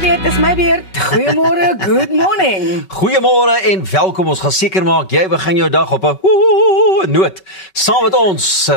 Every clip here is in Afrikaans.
weet, dis my beurt. Goeiemôre, good morning. Goeiemôre en welkom. Ons gaan seker maak jy begin jou dag op 'n noot. Saam met ons.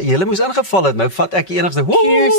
Julle moes ingeval het. Nou vat ek die enigste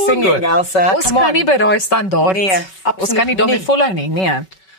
Singing, Elsa. Ons kan nie by daai standaard. Nee, ons kan nie daarmee volhou nie.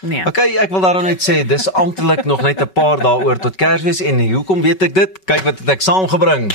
Nee. Okay, ek wil daarom net sê, dis amptelik nog net 'n paar dae oor tot Kersfees en hoekom weet ek dit? Kyk wat het ek saamgebring.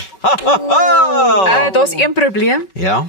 Daar's een probleem. Ja,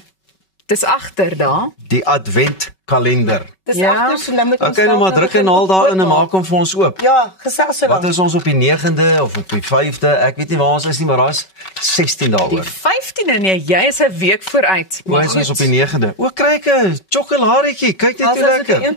Dis agter daar. die adventkalender. Dis Ja. agter, so nou moet ons Okay, nou maar druk en haal daarin en maak hom vir ons oop. Ja, gesels so Wat dan. is ons op die 9de of op die 5de? Ek weet nie waar ons is nie, maar daar's 16 dae Die oor. 15de nee, jy is 'n week vooruit. Hoe is ons op die 9de? O, kyk 'n chokoladeetjie. Kyk net hoe lekker.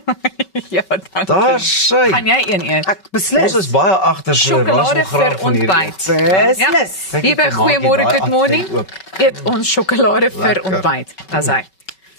Ja, dankie. Daar sy. Gaan jy een eet? Ek Ons beslis. is baie agter so Sjokolade vir ontbyt. Beslis. Kyk, Hier by ek maak Goeiemôre hier daai Good Morning. advent oop. Eet ons sjokolade vir Lekker. ontbyt. Dis hy.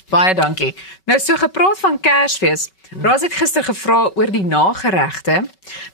Baie dankie. Nou so gepraat van Kersfees. Raas het gister gevra oor die nageregte.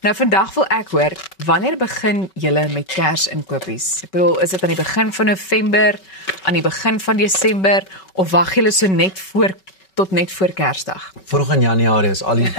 Nou vandag wil ek hoor, wanneer begin julle met Kersinkopies? Ek bedoel, is dit aan die begin van November, aan die begin van Desember of wag julle so net voor Kersdag? Vroeg in Januarie is al die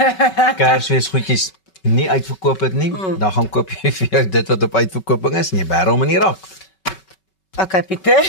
Kersfees goedjies nie uitverkoop het nie, dan gaan koop jy vir jou dit wat op uitverkoping is en jy bær hom in die rak. Okay, Pieter.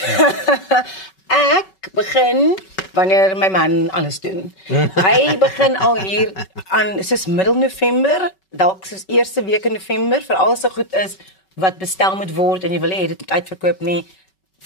Ek begin wanneer my man alles doen. Hy begin al hier aan soos middel November, dalk soos eerste week in November, vir alles so goed is wat bestel moet word en jy wil hê dit moet uitverkoop nie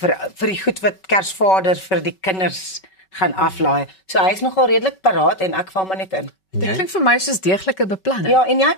vir die goed wat Kersvader vir die kinders gaan aflaai. So hy is nogal redelik paraat en ek val maar net in. Dit klink vir my soos deeglike beplanning. Ja, en jy?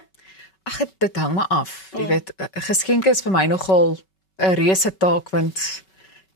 Ag, dit hang maar af. Jy weet, geskenke is vir my nogal 'n reuse taak want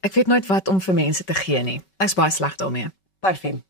ek weet nooit wat om vir mense te gee nie. Ek's baie sleg daarmee. Parfum.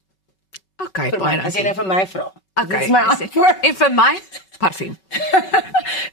Okay, Vir baie my, as jy dankie. nou vir my vra. Okay, Dit is my antwoord. En vir my, parfum.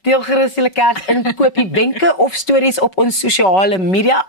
Deel gerus julle Kersinkoopie wenke of stories op ons sosiale media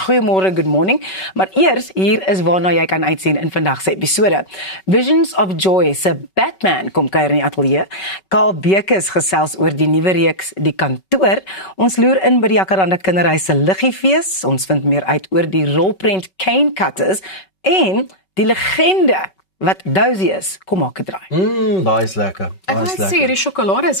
@goeiemôre good morning. Maar eers hier is waarna jy kan uitsien in vandag se episode. Visions of Joy se Batman kom kuier in die ateljee. Karl Bekes gesels oor die nuwe reeks Die Kantoor. Ons loer in by die Jacaranda Kinderhuis se Liggieefees. Ons vind meer uit oor die rolprent Cane Cutters en die legende wat Dozy is. Kom maak 'n draai. Daai is lekker. Ek wil net sê hierdie sjokolade is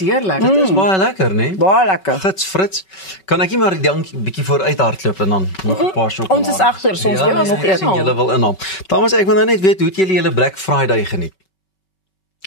heerlik. Dit is baie lekker, né? Baie lekker. Gits Frits, kan ek nie maar die dankie bietjie vooruit hardloop en dan nog 'n paar sjokolade. Ons is agter, so ons wil nog eers eet. julle wil inhaal. Thomas, ek wil nou net weet hoe het julle julle Black Friday geniet?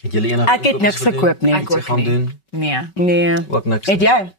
Het julle enige Ek het niks gekoop nie. Ek ook gaan nie. doen? Nee. Nee. Ook niks. Het jy?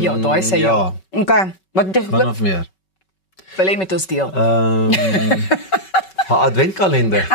Ja, daai sê ja. Okay. Wat het jy Van gekoop? of meer. Wil jy met ons deel? Haar adventkalender.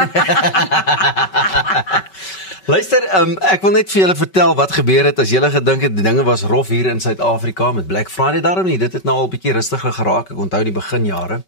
Luister, ek wil net vir julle vertel wat gebeur het as julle gedink het die dinge was rof hier in Suid-Afrika met Black Friday daarom nie. Dit het nou al 'n bietjie rustiger geraak. Ek onthou die beginjare.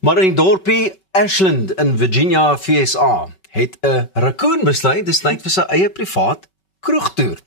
Maar in die dorpie Ashland in Virginia, VSA, het 'n raccoon besluit dis net vir sy eie privaat kroegtoer.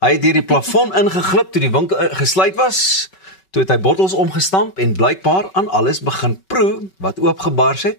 Hy het deur die plafon ingeglip toe die winkel gesluit was. Toe het hy bottels omgestamp en blykbaar aan alles begin proe wat oopgebars het.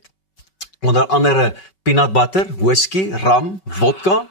Onder andere peanut butter, whisky, rum, vodka.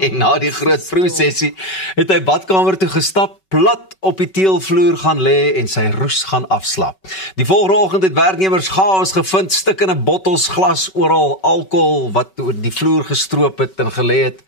En na die groot proesessie het hy badkamer toe gestap, plat op die teelvloer gaan lê en sy roes gaan afslaap. Die volgende oggend het werknemers chaos gevind, stukkende bottels, glas oral, alkohol wat oor die vloer gestroop het en gelê het.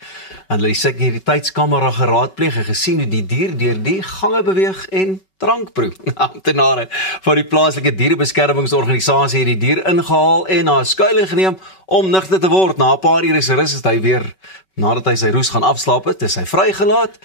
En hulle het die sekuriteitskamera geraadpleeg en gesien hoe die dier deur die gange beweeg en drank proe. Amptenare van die plaaslike dierebeskermingsorganisasie het die dier ingehaal en na 'n skuiling geneem om nigter te word. Na 'n paar ure se rus is hy weer, nadat hy sy roes gaan afslaap het, is hy vrygelaat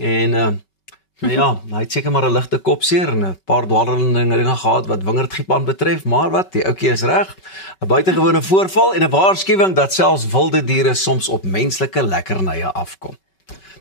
en ja, hy het seker maar 'n ligte kopseer en 'n paar dwaalende dinge gehad wat wingerdgriep aan betref, maar wat, die ouetjie is reg. 'n Buitengewone voorval en 'n waarskuwing dat selfs wilde diere soms op menslike lekkernye afkom.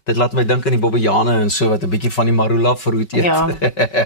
Dit laat my dink aan die bobbejane en so wat 'n bietjie van die marula verhoed eet. Ja.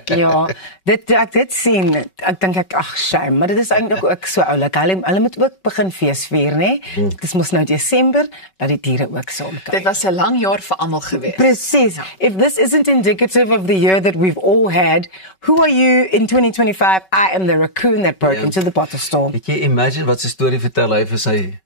Ja. Dit sien, ek dink ag shame, maar dit is eintlik ook so oulik. Hulle moet ook begin fees vier, né? Dis mos nou Desember dat die diere ook saam Dit kuier. was 'n lang jaar vir almal gewees. Presies. If this isn't indicative of the year that we've all had, who are you in 2025? I am the raccoon that broke into the bottle store. Het jy imagine wat sy storie vertel hy vir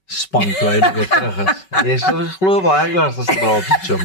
span toe hy weer terug is. Jy sal glo baie gas as straal chum.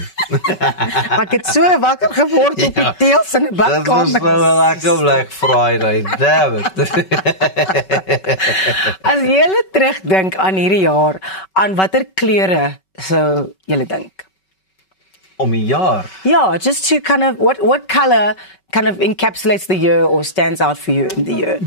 Ek het so wakker geword op die teels in die Dit was badkamer. nou lekker Black Friday, damn it. As jy terugdink aan hierdie jaar, aan watter kleure sou jy dink? Om die jaar. Yeah, just to kind of, what color kind of encapsulates the year or stands out for you in the year?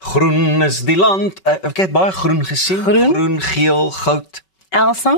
Groen is die land. Ek het baie groen gesien. Groen, geel, goud. Elsa?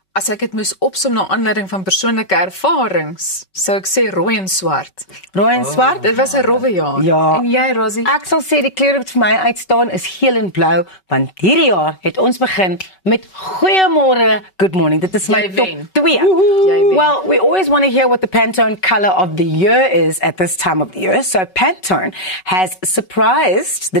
As ek dit moes opsom na aanleiding van persoonlike ervarings, sou ek sê rooi en swart. Rooi en swart? Dit was 'n rowwe jaar. Ja. En jy, Rosie? Ek sal sê die kleure wat vir my uitstaan is geel en blou, want hierdie jaar het ons begin met goeiemôre, good morning. Dit is my Jy top wen. 2. Jy wen. Well, we always want to hear what the Pantone color of the year is at this time of the year. So Pantone has surprised the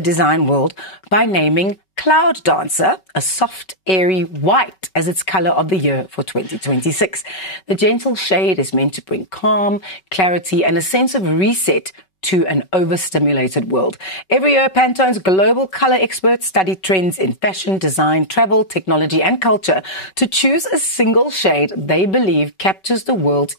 design world by naming Cloud Dancer, a soft, airy white, as its color of the year for 2026. The gentle shade is meant to bring calm, clarity, and a sense of reset to an overstimulated world. Every year, Pantone's global color experts study trends in fashion, design, travel, technology, and culture to choose a single shade they believe captures the world's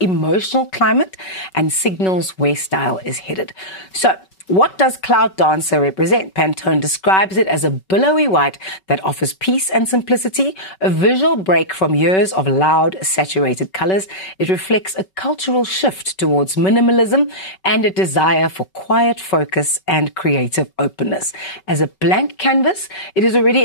emotional climate and signals where style is headed. So, what does Cloud Dancer represent? Pantone describes it as a billowy white that offers peace and simplicity, a visual break from years of loud, saturated colors. It reflects a cultural shift towards minimalism and a desire for quiet focus and creative openness. As a blank canvas, it is already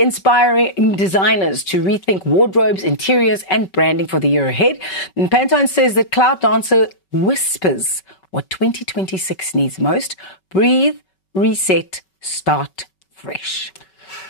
inspiring designers to rethink wardrobes, interiors, and branding for the year ahead. And Pantone says that Cloud Dancer whispers what 2026 needs most: breathe, reset, start fresh.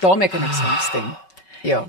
Daarmee kan ek saamstem. Ja.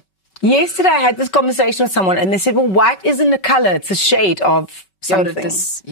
Yesterday I had this conversation with someone and they said, well, white isn't a color, it's a shade of Ja, something. dit is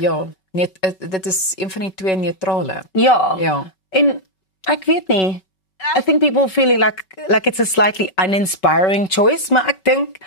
dit is een van die twee neutrale. Ja. Ja. En ek weet nie, I think people feeling like it's a slightly uninspiring choice, maar ek dink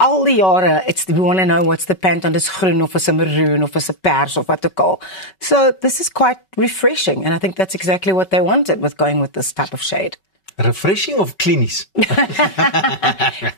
al die jare, we want to know what's the Pantone, is groen of is 'n maroon of is 'n pers of wat ook al. So this is quite refreshing and I think that's exactly what they wanted with going with this type of shade. Refreshing of klinies?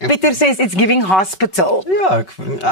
Peter says it's giving hospital. Ja,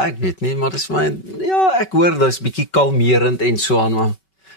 ek weet nie, maar dis my ja, ek hoor dis bietjie kalmerend en so aan, maar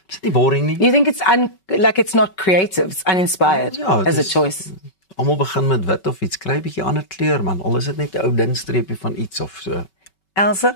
is dit nie boring nie? You think it's like it's not creative, it's uninspired Ja, as a dis- choice. Almal begin met wit of iets, kry 'n bietjie ander kleur man. Al is dit net 'n ou dun streepie van iets of so. Elsa?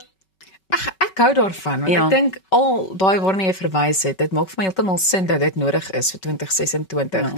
Ek hou daarvan want Ja. ek dink al daai waarna jy verwys het, dit maak vir my heeltemal sin dat dit nodig is vir 2026. Ja.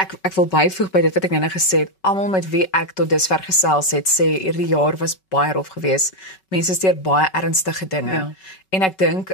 Ek wil byvoeg by dit wat ek nou gesê het. Almal met wie ek tot dusver gesels het, sê hierdie jaar was baie rof geweest. Mense is deur baie ernstige dinge. Ja. En ek dink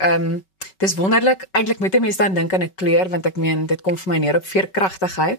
dis wonderlik. Eintlik moet 'n mens dan dink aan 'n kleur want ek meen dit kom vir my neer op veerkragtigheid.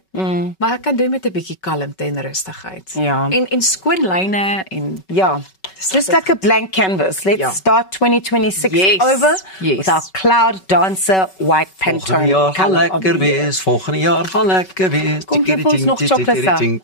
Maar ek kan doen met 'n bietjie kalmte en rustigheid. Ja. En skoon lyne en Yeah. Just like a blank canvas. Let's Yeah. start 2026 Yes. over Yes. with our Cloud Dancer white Volgende Pantone jaar gaan color of lekker the year. wees, volgende jaar gaan lekker wees. Kom gee vir ons nog chocolates aan.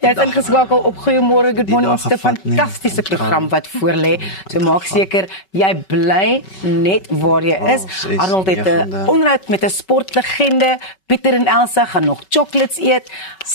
Jy het ingeskakel op Goeiemôre Good Morning, ons het 'n gevat, nee. fantastiese program wat voorlê. So maak seker jy bly net waar jy is. 6, Arnold het 'n 9de. onderhoud met 'n sportlegende. Pieter en Elsa gaan nog chocolates eet.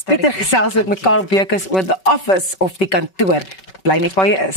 Pieter gesels met Karl Bekes oor the office of die kantoor. Bly net waar jy is.